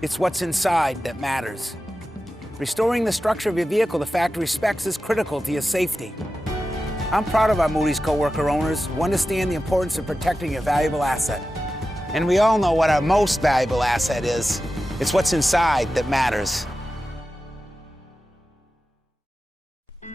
it's what's inside that matters. Restoring the structure of your vehicle to factory specs is critical to your safety. I'm proud of our Moody's co-worker owners who understand the importance of protecting your valuable asset. And we all know what our most valuable asset is. It's what's inside that matters.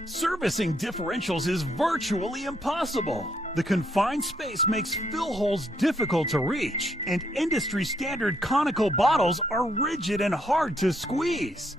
Servicing differentials is virtually impossible. The confined space makes fill holes difficult to reach, and industry-standard conical bottles are rigid and hard to squeeze.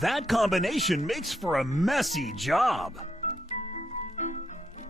That combination makes for a messy job.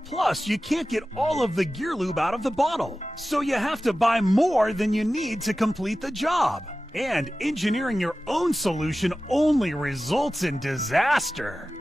Plus, you can't get all of the gear lube out of the bottle, so you have to buy more than you need to complete the job. And engineering your own solution only results in disaster.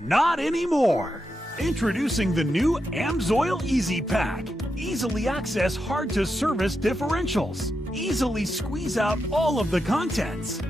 Not anymore. Introducing the new AMSOIL Easy Pack. Easily access hard-to-service differentials. Easily squeeze out all of the contents.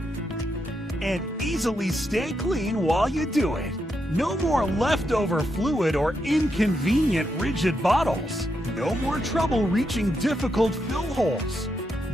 And easily stay clean while you do it. No more leftover fluid or inconvenient rigid bottles. No more trouble reaching difficult fill holes.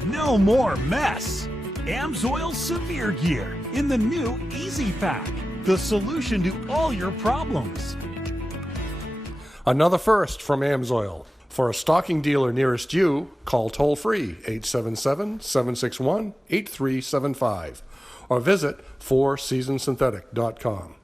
No more mess. AMSOIL Severe Gear in the new Easy Pack. The solution to all your problems. Another first from AMSOIL. For a stocking dealer nearest you, call toll-free 877-761-8375 or visit fourseasonsynthetic.com.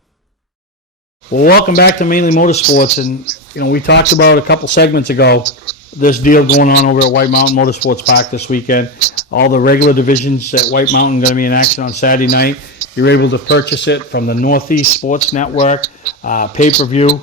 Well, welcome back to Mainely Motorsports, and you know we talked about a couple segments ago this deal going on over at White Mountain Motorsports Park this weekend. All the regular divisions at White Mountain going to be in action on Saturday night. You're able to purchase it from the Northeast Sports Network pay-per-view,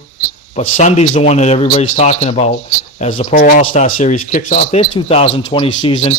but Sunday's the one that everybody's talking about as the Pro All-Star Series kicks off their 2020 season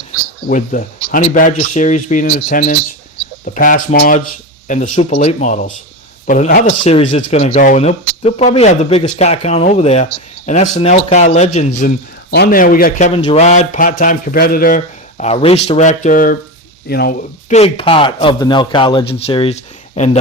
with the Honey Badger Series being in attendance, the Pass Mods, and the Super Late Models. But another series that's going to go, and they'll probably have the biggest car count over there, and that's the NELCAR Legends. And on there we got Kevin Gerard, part-time competitor, race director, you know, big part of the NELCAR Legends series. And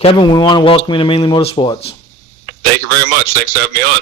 Kevin, we want to welcome you to Mainly Motorsports. Thank you very much. Thanks for having me on.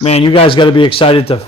Man, you guys got to be excited to,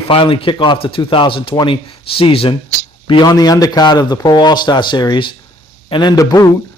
finally kick off the 2020 season, be on the undercard of the Pro All-Star Series, and then to boot,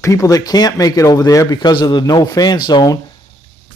people that can't make it over there because of the no fan zone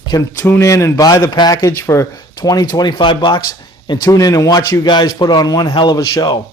can tune in and buy the package for $20-25 and tune in and watch you guys put on one hell of a show.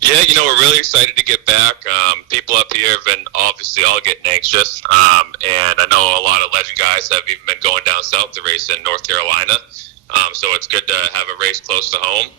Yeah, you know, we're really excited to get back. People up here have been obviously all getting anxious, and I know a lot of Legend guys have even been going down south to race in North Carolina, so it's good to have a race close to home.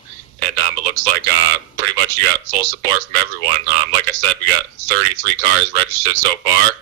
And it looks like pretty much you got full support from everyone. Like I said, we got 33 cars registered so far,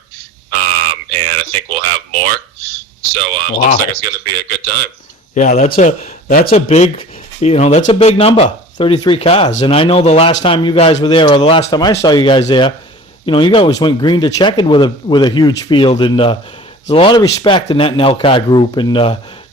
and I think we'll have more. So it looks like it's going to be a good time. Yeah, that's a big, that's a big number, 33 cars. And I know the last time you guys were there, or the last time I saw you guys there, you guys went green to checkered with a huge field, and there's a lot of respect in that NELCAR group, and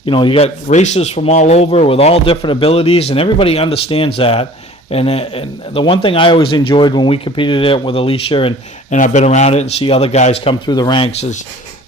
you got racers from all over with all different abilities, and everybody understands that. And the one thing I always enjoyed when we competed it with Alicia, and I've been around it and see other guys come through the ranks, is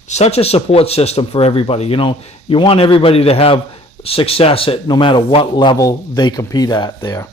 such a support system for everybody. You want everybody to have success at no matter what level they compete at there.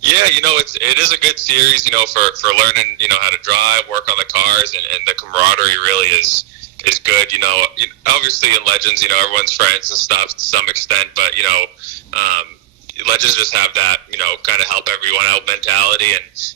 Yeah, it is a good series, for learning, how to drive, work on the cars, and the camaraderie really is good. Obviously in Legends, everyone's friends and stuff to some extent, but Legends just have that, kind of help everyone out mentality,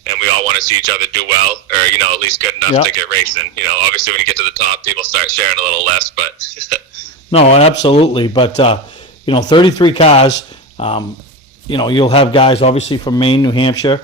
and we all want to see each other do well, or at least good enough to get racing. Obviously when you get to the top, people start sharing a little less, but no, absolutely. But 33 cars. You'll have guys obviously from Maine, New Hampshire,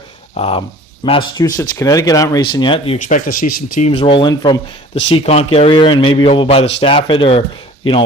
Massachusetts, Connecticut aren't racing yet. Do you expect to see some teams roll in from the Seekonk area and maybe over by the Stafford or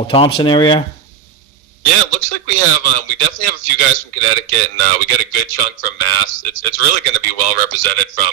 Thompson area? Yeah, it looks like we definitely have a few guys from Connecticut, and we got a good chunk from Mass. It's really going to be well represented from,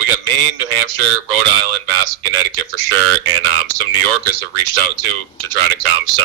we got Maine, New Hampshire, Rhode Island, Mass, Connecticut for sure, and some New Yorkers have reached out too to try to come. So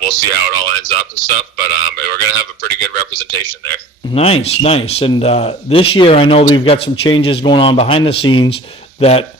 we'll see how it all ends up and stuff, but we're going to have a pretty good representation there. Nice. And this year I know they've got some changes going on behind the scenes that,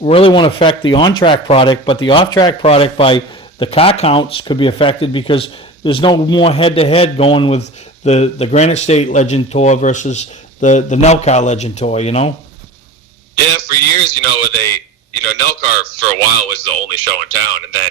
really won't affect the on-track product, but the off-track product by the car counts could be affected because there's no more head-to-head going with the Granite State Legend Tour versus the NELCAR Legend Tour, Yeah, for years, NELCAR for a while was the only show in town, and then,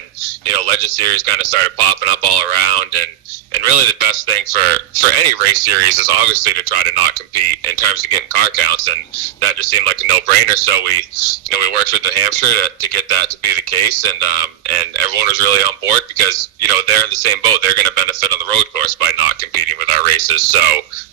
Legend Series kind of started popping up all around, and really the best thing for any race series is obviously to try to not compete in terms of getting car counts, and that just seemed like a no-brainer, so we worked with New Hampshire to get that to be the case, and everyone was really on board because, they're in the same boat. They're going to benefit on the road course by not competing with our races, so,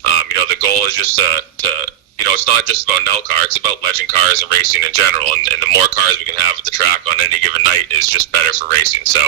the goal is just to it's not just about NELCAR, it's about legend cars and racing in general, and the more cars we can have at the track on any given night is just better for racing. So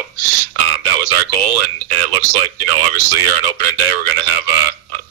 that was our goal, and it looks like, obviously here on opening day we're going to have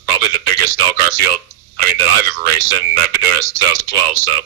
probably the biggest NELCAR field, that I've ever raced in, and I've been doing it since 2012, so.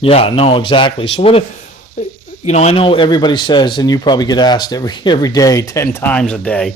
Yeah, no, exactly. So what if, I know everybody says, and you probably get asked every day, 10 times a day,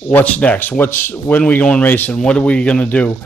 what's next? When are we going racing? What are we going to do?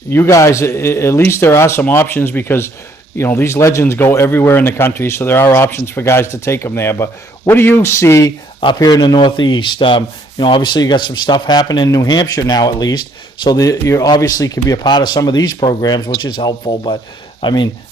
You guys, at least there are some options because, these legends go everywhere in the country, so there are options for guys to take them there. But what do you see up here in the Northeast? Obviously you got some stuff happening in New Hampshire now at least, so you obviously can be a part of some of these programs, which is helpful. But,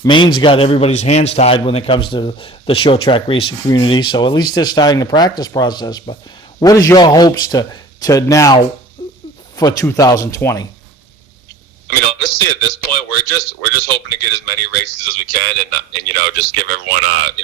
Maine's got everybody's hands tied when it comes to the short track racing community, so at least they're starting the practice process. But what is your hopes to now for 2020? Honestly, at this point, we're just hoping to get as many races as we can, and just give everyone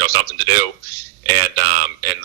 something to do. And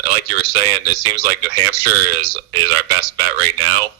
like you were saying, it seems like New Hampshire is our best bet right now.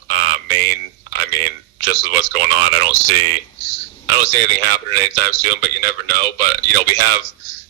Maine, just with what's going on, I don't see anything happening anytime soon, but you never know. But we have,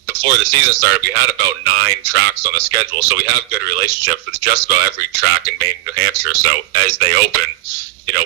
before the season started, we had about 9 tracks on the schedule, so we have good relationships with just about every track in Maine and New Hampshire. So as they open,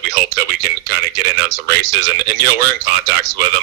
we hope that we can kind of get in on some races, and we're in contacts with them.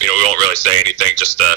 We won't really say anything just to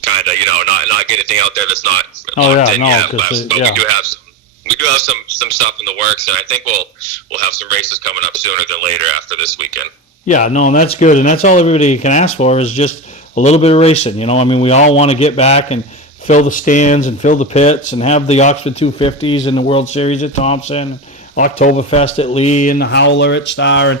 kind of, not get anything out there that's not locked in yet. But we do have some stuff in the works, and I think we'll have some races coming up sooner than later after this weekend. Yeah, no, that's good, and that's all everybody can ask for is just a little bit of racing. We all want to get back and fill the stands and fill the pits and have the Oxford 250s and the World Series at Thompson, Oktoberfest at Lee and the Howler at Star and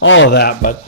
all of that. But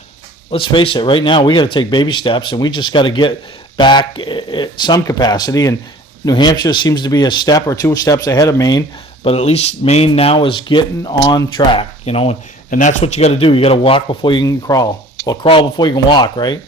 let's face it, right now we got to take baby steps, and we just got to get back at some capacity. And New Hampshire seems to be a step or 2 steps ahead of Maine, but at least Maine now is getting on track, and that's what you got to do. You got to walk before you can crawl, or crawl before you can walk, right?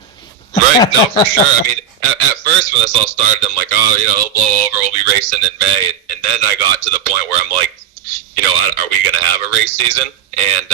Right, no, for sure. At first when this all started, I'm like, it'll blow over, we'll be racing in May, and then I got to the point where I'm like, are we going to have a race season? And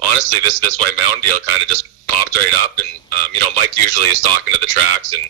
honestly, this White Mountain deal kind of just popped right up, and Mike usually is talking to the tracks, and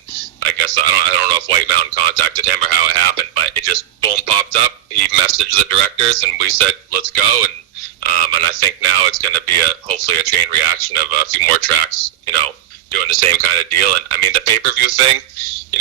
I guess I don't know if White Mountain contacted him or how it happened, but it just boom popped up. He messaged the directors, and we said let's go, and I think now it's going to be hopefully a chain reaction of a few more tracks, doing the same kind of deal. And I mean the pay-per-view thing,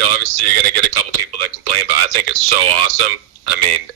obviously you're going to get a couple people that complain, but I think it's so awesome. I mean,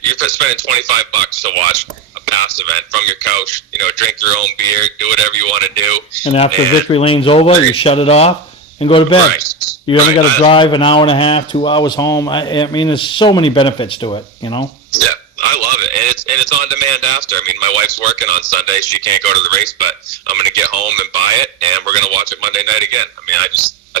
you're spending $25 to watch a pass event from your couch, drink your own beer, do whatever you want to do. And after victory lane's over, you shut it off and go to bed. Right. You haven't got to drive an hour and a half, 2 hours home. I mean, there's so many benefits to it, Yeah, I love it, and it's on demand after. I mean, my wife's working on Sunday; she can't go to the race, but I'm going to get home and buy it, and we're going to watch it Monday night again. I mean, I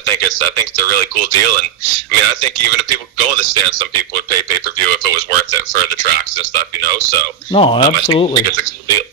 think it's a really cool deal, and I mean, I think even if people go in the stands, some people would pay pay-per-view if it was worth it for the tracks and stuff, So no, absolutely. I think it's a cool deal.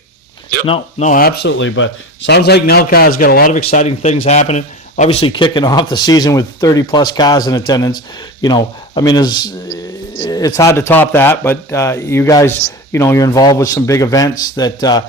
Yep. No, absolutely. But sounds like NELCA's got a lot of exciting things happening. Obviously, kicking off the season with 30-plus cars in attendance. I mean, it's hard to top that. But you guys, you're involved with some big events that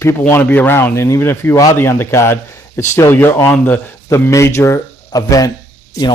people want to be around. And even if you are the undercard, it's still you're on the major event,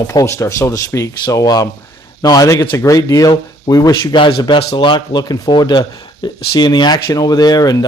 poster, so to speak. So, no, I think it's a great deal. We wish you guys the best of luck. Looking forward to seeing the action over there, and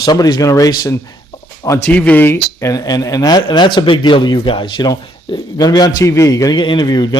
somebody's going to race on TV, and that's a big deal to you guys. You're going to be on TV. You're going to get interviewed.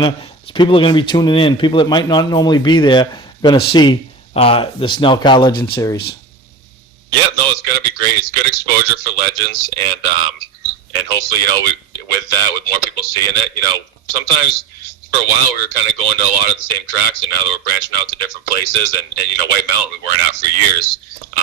People are going to be tuning in. People that might not normally be there are going to see this NELCA Legend Series. Yeah, no, it's going to be great. It's good exposure for Legends, and hopefully, with more people seeing it, sometimes for a while we were kind of going to a lot of the same tracks, and now that we're branching out to different places, and White Mountain we weren't at for years,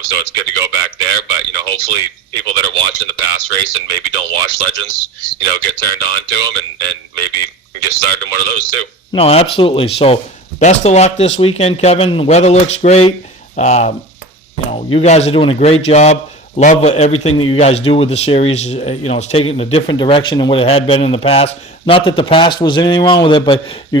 so it's good to go back there. But hopefully people that are watching the past race and maybe don't watch Legends, get turned on to them, and maybe get started in one of those too. No, absolutely. So best of luck this weekend, Kevin. The weather looks great. You guys are doing a great job. Love everything that you guys do with the series. It's taking it in a different direction than what it had been in the past. Not that the past was anything wrong with it, but you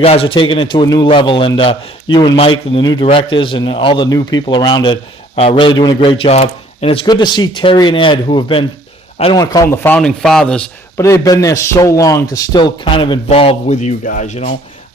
guys are taking it to a new level. And you and Mike and the new directors and all the new people around it are really doing a great job. And it's good to see Terry and Ed, who have been, I don't want to call them the founding fathers, but they've been there so long to still kind of involved with you guys,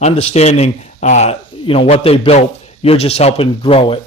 understanding, what they built. You're just helping grow it.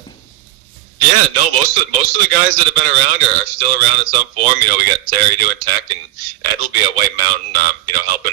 Yeah, no, most of the guys that have been around are still around in some form. We got Terry doing tech, and Ed will be at White Mountain,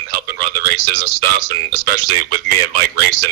helping run the races and stuff. And especially with me and Mike racing,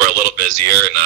we're a little busier. And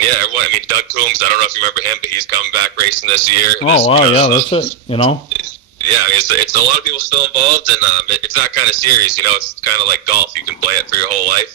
yeah, everyone. I mean, Doug Coombs. I don't know if you remember him, but he's coming back racing this year. Oh wow, yeah, that's it. Yeah, it's a lot of people still involved, and it's that kind of series. It's kind of like golf. You can play it for your whole life,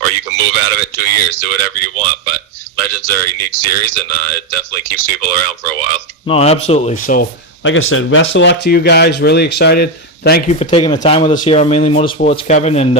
or you can move out of it 2 years, do whatever you want. But Legends are a unique series, and it definitely keeps people around for a while. No, absolutely. So, like I said, best of luck to you guys. Really excited. Thank you for taking the time with us here on Mainly Motorsports, Kevin, and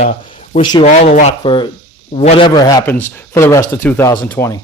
wish you all the luck for whatever happens for the rest of 2020.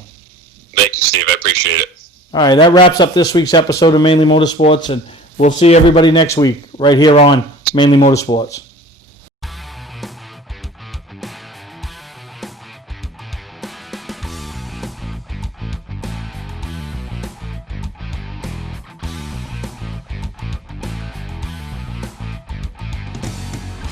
Thank you, Steve. I appreciate it. All right, that wraps up this week's episode of Mainly Motorsports, and we'll see everybody next week right here on Mainly Motorsports.